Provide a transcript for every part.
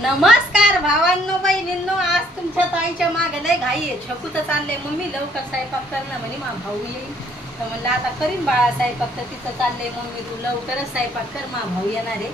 नमस्कार भावांनो बहिणींनो, आज तुमच्या ताईच्या मागे लय घाई आहे. छकू तर चाललंय मम्मी लवकर स्वयंपाक कर ना म्हणे, मा भाऊ येईल. तर म्हणलं आता करीन बाळा स्वयंपाक. तर तिचं चाललंय मम्मी तू लवकरच स्वयंपाक कर, मा भाऊ येणार आहे.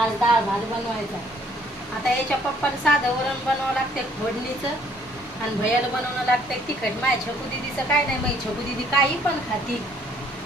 आज डाळ भात बनवायचा. आता याच्या पप्पाला साधं वरण बनवावं लागते फोडणीचं, आणि भैयाला बनवणं लागतं तिखट. माझ्या छकू दिदीचं काय नाही, माझी छकू दिदी काही पण खाती.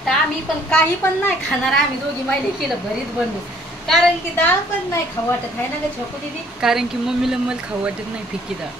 तर आम्ही पण काही पण नाही खाणार. आम्ही दोघी माहिती केलं भरीत बनवू, कारण की डाळ पण नाही खाऊ वाटत आहे ना ग छकू दिदी. कारण की मम्मीला मला खाऊ वाटत नाही फिक्की डाळ.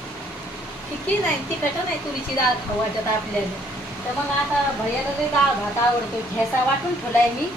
फिक्की नाही, तिखट नाही, तुरीची डाळ खाऊ वाटत आपल्याला. तर मग आता भैयाला लई डाळ भात आवडतो. ठेसा वाटून ठेवलाय मी,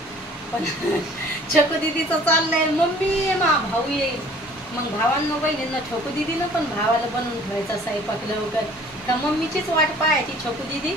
पण छकू दिदीचं चाललंय मम्मी मा भाऊ येईल. मग भावांनो बहिणींना छकू दिदीनं पण भावाला बनवून ठेवायचा स्वयंपाक लवकर. तर मम्मीचीच वाट पाहायची छकू दिदी.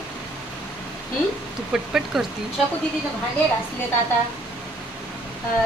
तू पटपट करती. छकू दिदीनं भांडे घासलेत. आता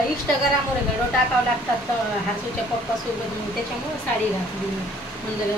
इंस्टाग्रामवर व्हिडिओ टाकावं लागतात हर्षूच्या पप्पा सोबत, मग त्याच्यामुळे साडी घातली म्हणजे.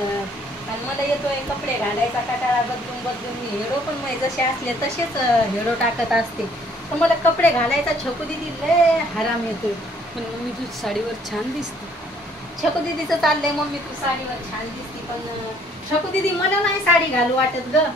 आणि मला येतोय कपडे घालायचा कटाळा, बदलून मी हेडो पण मग जसे असले तसेच हेडो टाकत असते. तर मला कपडे घालायचा छकू दिदी लय हराम येतोय. पण मम्मी तू साडीवर छान दिसते. छकू दिदीचं चाललंय मम्मी तू साडीवर छान दिसते, पण छकू दिदी मला नाही साडी घालू वाटत ग.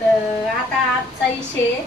तर आता आजचा विषय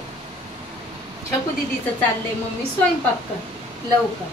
छकू दिदीचं चाललंय मम्मी स्वयंपाक कर लवकर.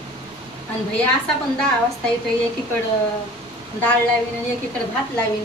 आणि भैया असा पण 10 वाजता येतोय. एकीकडं डाळ लावीन आणि एकीकडे भात लावीन.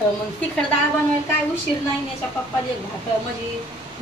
तर मग तिखट डाळ बनवायला काय उशीर नाही. याच्या पप्पाला एक भाकर म्हणजे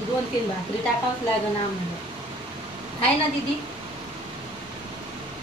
2-3 भाकरी टाकावंच लागेल आम्हाला, आहे ना दिदी.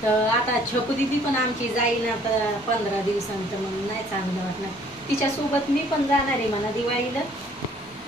तर आता छकू दिदी पण आमची जाईन आता 15 दिवसांत. मग नाही चांगलं वाटणार. तिच्यासोबत मी पण जाणार आहे म्हणा दिवाळीला,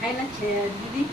आहे ना दिदी.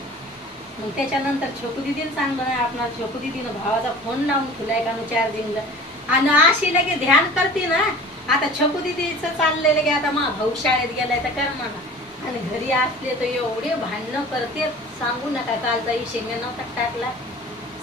मग त्याच्यानंतर छकू दिदीला चांगलं नाही आपणार. छकू दिदीनं भावाचा फोन लावून ठेवलाय का चार्जिंगला, आणि अशी लगे ध्यान करते ना. आता छकू दिदीचं चाललंय लगे आता मा भाऊ शाळेत गेलाय तर कर म्हणा. आणि घरी असले तर एवढे भांडणं करते सांगू नका. कालचा विषय मी नव्हता टाकला,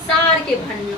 सारखे भांडणं.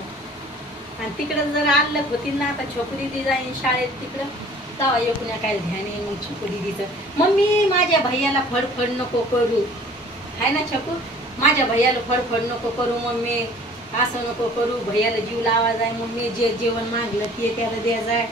आणि तिकडं जर आणलं होती ना, आता छकू दिदी जाईन शाळेत तिकडं, तेव्हा एकूण काय ध्यान आहे मग छकू दिदीचं. मम्मी माझ्या भैयाला फडफड नको करू, आहे ना छकू. माझ्या भैयाला फडफड नको करू मम्मी, असं नको करू. भैयाला जीव लावा जाय मम्मी, जे जेवण मागलं ते त्याला द्या जाय.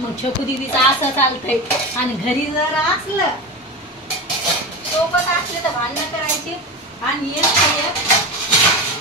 मग छकू दिदीचं असं चालतंय. आणि घरी जर असलं सोबत असले तर भांडणं करायची. आणि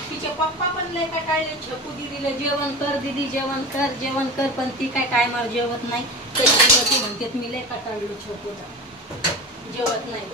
तिचे पप्पा पण लय कटाळले छकू दिदीला, जेवण कर दिदी, जेवण कर जेवण कर. पण ती काय टायमावर जेवत नाही. कधी म्हणते मी लय कटाळलो छकूचा, जेवत नाही.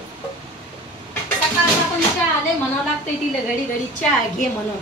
सकाळचा पण चहा लय म्हणावं लागतंय तिला, घडी घडी चहा घे म्हणून.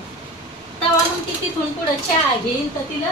तेव्हा मग ती तिथून पुढे चहा घेईन. तर तिला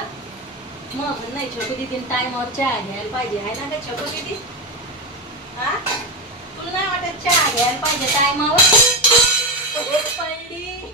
मग नाही छकू दिदीने टायमावर चहा घ्यायला पाहिजे, आहे ना ग छकू दिदी. हा तुला नाही वाटत चहा घ्यायला पाहिजे टायमावर. पडली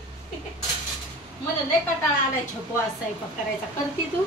मला लय कटाळा आलाय छकू आज स्वयंपाक करायचा. करती तू?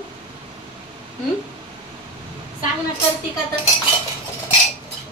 सांग ना करती का तर.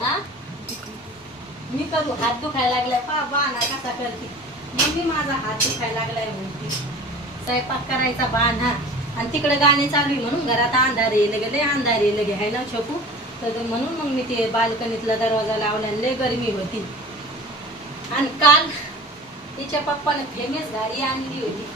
हा मी करू? हात दुखायला लागलाय बाणा कसा करते मम्मी. माझा हात दुखायला लागलाय म्हणते. स्वयंपाक करायचा बाणा आणि तिकडे गाणे चालू आहे म्हणून घरात अंधार येईल लगे, लय अंधार येईल लगे, आहे ना छकू. तर म्हणून मग मी ते बाल्कनीतला दरवाजा लावला. लय गरमी होती. आणि काल तिच्या पप्पाने फेमस गाडी आणली होती.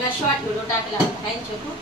मी शॉर्ट व्हिडिओ टाकला होता, आहे छकू.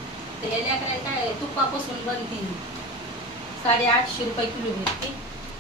तर हे लेकराला काय तुपापासून बनती 850 रुपये किलो भेटते.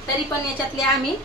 तरी पण याच्यातले आम्ही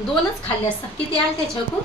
2च खाल्ल्या. किती आलते छकू?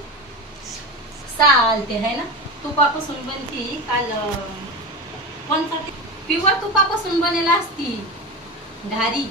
6 आलते, आहे ना. तुपापासून बनती. काल कोणता प्युअर तुपापासून बनेला असती घारी.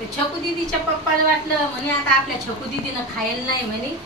तर छकू दिदीच्या पप्पाला वाटलं म्हणे आता आपल्या छकू दिदीनं खायला नाही म्हणे,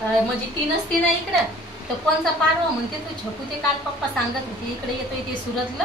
म्हणजे ती नसती ना इकडं. तर कोणचा पारवा म्हणते तो छकू. ते काल पप्पा सांगत होते इकडे येतोय ते सुरतला.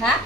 हा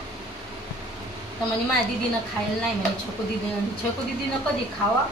तर म्हणे माझ्या दिदीनं खायला नाही म्हणे छकू दिदीनं. छकू दिदीनं कधी खावा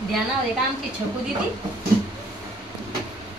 ध्यानावर आहे का आमची छकू दिदी.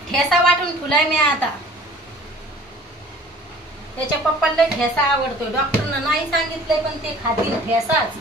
ठेसा वाटून ठुलाय मी आता. त्याच्या पप्पाला ठेसा आवडतो. डॉक्टरनं नाही सांगितलंय पण ते खातील ठेसाच.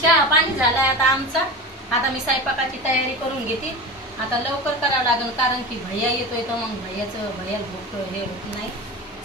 चहा पाणी झालाय आता आमचा. आता मी स्वयंपाकाची तयारी करून घेते. आता लवकर करावं लागेल, कारण की भैया येतोय. तर मग भैयाला भूक हे होत नाही,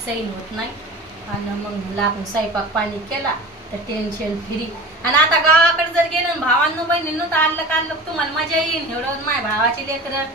सैन होत नाही. आणि मग मुला आपण स्वयंपाक पाणी केला तर टेन्शन फ्री. आणि आता गावाकडे जर गेलं भावांनो बहिणींनो तर आलं तुम्हाला मजा येईल. एवढं माझ्या भावाची लेकरं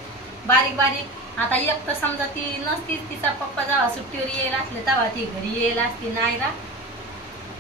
बारीक बारीक. आता एक तर समजा ती नसतीच, तिचा पप्पा जेव्हा सुट्टीवर येईल असले तेव्हा ती घरी येईल असती नाही रा.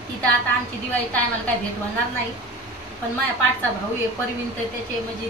तिथं आता आमची दिवाळी टायमाला काय भेट होणार नाही, पण माझ्या पाठचा भाऊ आहे परवीन, तर त्याचे म्हणजे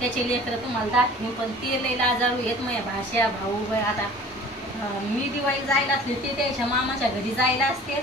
त्याचे लेकरं तुम्हाला दाखवीन, पण ते लई लाजाळू आहेत माझ्या भाषा भाऊ. आता मी दिवाळी जायला असले ते त्याच्या मामाच्या घरी जायला असते,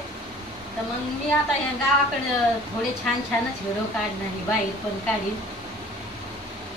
तर मग मी आता ह्या गावाकडं थोडे छान छानच व्हिडिओ काढणार, बाहेर पण काढीन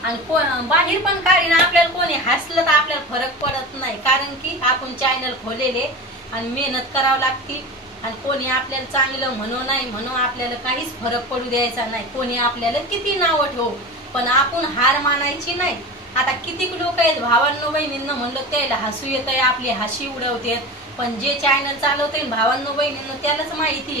आणि बाहेर पण काढीन. आपल्याला कोणी हसलं तर आपल्याला फरक पडत नाही, कारण की आपण चॅनल खोलेले आणि मेहनत करावं लागते. आणि कोणी आपल्याला चांगलं म्हणू नाही म्हणू आपल्याला काहीच फरक पडू द्यायचा नाही. कोणी आपल्याला किती नावं ठेवू, पण आपण हार मानायची नाही. आता कितीक लोक आहेत भावांनो बहिणींना म्हणलं त्याला हसू येत आहे, आपली हाशी उडवते, पण जे चॅनल चालवते भावांनो बहिणींना त्यालाच माहिती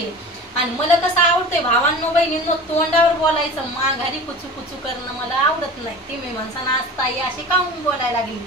आहे. आणि मला कसं आवडतंय भावांनो बहिणींना तोंडावर बोलायचं, माघारी कुचू कुचू करणं मला आवडत नाही. ते मी माणसांना असताई अशी काहून बोलायला लागली,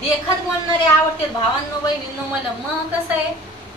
देखत बोलणारे आवडते भावांनो बहिणींना मला. मग कसं आहे,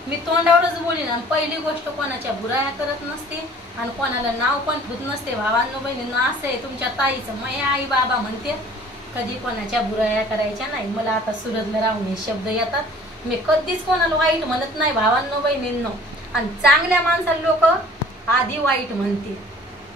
मी तोंडावरच बोलीन आणि पहिली गोष्ट कोणाच्या बुराया करत नसते आणि कोणाला नाव पण ठेवत नसते. भावांनो बहिणींना असं आहे, तुमच्या ताईचं माझ्या आई बाबा म्हणते कधी कोणाच्या बुराया करायच्या नाही. मला आता सुरतला राहून हे शब्द येतात, मी कधीच कोणाला वाईट म्हणत नाही भावांनो बहिणींनो. आणि चांगल्या माणसाला लोक आधी वाईट म्हणते,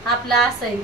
आपलं असं आहे.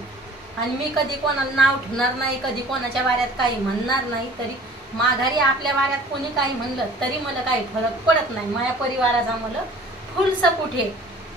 आणि मी कधी कोणाला नाव ठेवणार नाही, कधी कोणाच्या वाऱ्यात काही म्हणणार नाही. तरी माघारी आपल्या वाऱ्यात कोणी काही म्हणलं तरी मला काही फरक पडत नाही. माझ्या परिवाराचा मला फुल सपोर्ट आहे,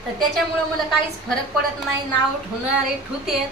तर त्याच्यामुळे मला काहीच फरक पडत नाही. नाव ठेवणारे ठुते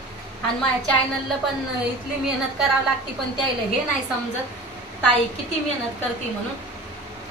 आणि माझ्या चॅनलला पण इथली मेहनत करावी लागते, पण त्याला हे नाही समजत ताई किती मेहनत करते म्हणून.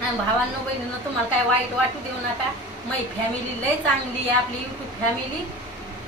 आणि भावांनो बहिणींना तुम्हाला काय वाईट वाटू देऊ नका, माझी फॅमिली लय चांगली आहे. आपली युट्यूब फॅमिली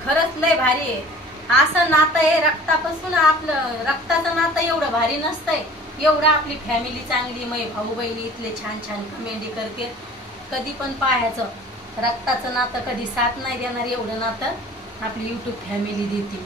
खरंच लय भारी आहे. असं नातं आहे रक्तापासून, आपलं रक्ताचं नातं एवढं भारी नसतंय एवढं आपली फॅमिली चांगली. माझे भाऊ बहिणी इथले छान छान कमेंटी करते, कधी पण पाहायचं. रक्ताचं नातं कधी साथ नाही देणार एवढं नातं आपली युट्यूब फॅमिली देते.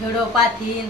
व्हिडिओ पाहतीन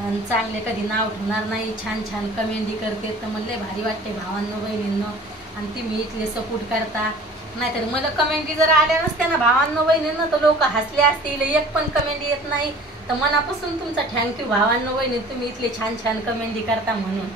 आणि चांगले कधी नाव ठेवणार नाही, छान छान कमेंटी करते, तर मला लय भारी वाटते भावांनो बहिणींनो. आणि तुम्ही इथले सपोर्ट करता, नाहीतर मला कमेंटी जर आल्या नसत्या ना भावांनो बहिणींना तर लोक हसले असतील. एक पण कमेंट येत नाही, तर मनापासून तुमचा थँक्यू भावांनो बहिणी, तुम्ही इथले छान छान कमेंटी करता म्हणून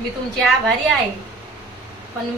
मी तुमची आभारी आहे. पण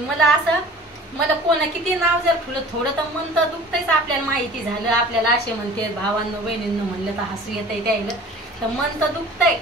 मला कोणा किती नाव जर ठेवलं थोडं तर मन तर दुखतंयच. आपल्याला माहिती झालं, आपल्याला असे म्हणते भावांनो बहिणींना म्हणलं तर हसू येतंय द्यायला, तर मन तर दुखतंय,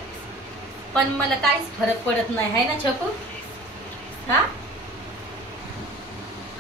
पण मला काहीच फरक पडत नाही, आहे ना छकू? हा,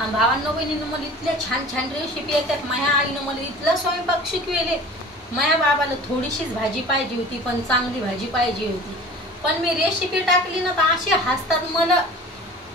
आणि भावांनो बहिणीनं मला इथल्या छान छान रेसिपी येतात. माझ्या आईनं मला इथलं स्वयंपाक शिकवेले. माझ्या बाबाला थोडीशीच भाजी पाहिजे होती, पण चांगली भाजी पाहिजे होती, पण मी रेसिपी टाकली ना तर असे हसतात मला.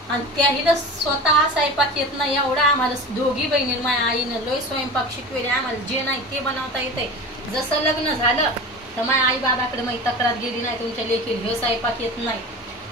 आणि त्याहीला स्वतः स्वयंपाक येत नाही एवढा आम्हाला दोघी बहिणी माझ्या आईनं लय स्वयंपाक शिकवेले. आम्हाला जे नाही ते बनवता येते. जसं लग्न झालं तर माझ्या आई बाबाकडे माझी तक्रार गेली नाही, तुमच्या लेकीला हे स्वयंपाक येत नाही.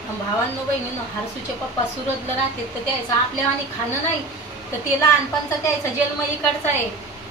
भावांनो बहिणीनं हरसूचे पप्पा सुरतला राहते, तर त्याचं आपल्या आणि खाणं नाही, तर ते लहानपणचा त्याचा जन्म इकडचा आहे,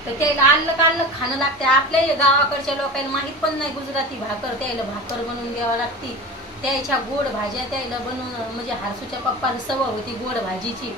तर त्याला आल्लं खाणं लागते. आपल्या गावाकडच्या लोकांना माहित पण नाही गुजराती भाकर, त्याला भाकर बनवून द्यावं लागते. त्याच्या गोड भाज्या त्याला बनवून, म्हणजे हरसूच्या पप्पाला सवय होती गोड भाजीची.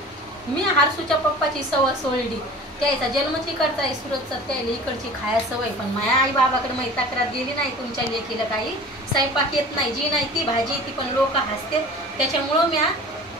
मी हरसूच्या पप्पाची सवय सोडली. त्याचा जन्मच इकडचा आहे सुरतचा, त्याला इकडची खाया सवय. पण माझ्या आई बाबाकडे माझी तक्रार गेली नाही, तुमच्या लेकीला काही स्वयंपाक येत नाही, जी नाही ती भाजी येते, पण लोक हसते. त्याच्यामुळं मी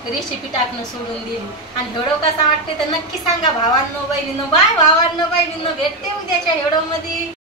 रेसिपी टाकणं सोडून दिली. आणि व्हिडिओ कसा वाटते तर नक्की सांगा भावांनो बहिणींनो. बाय भावांनो बहिणींनो, भेटते उद्याच्या व्हिडिओ मध्ये.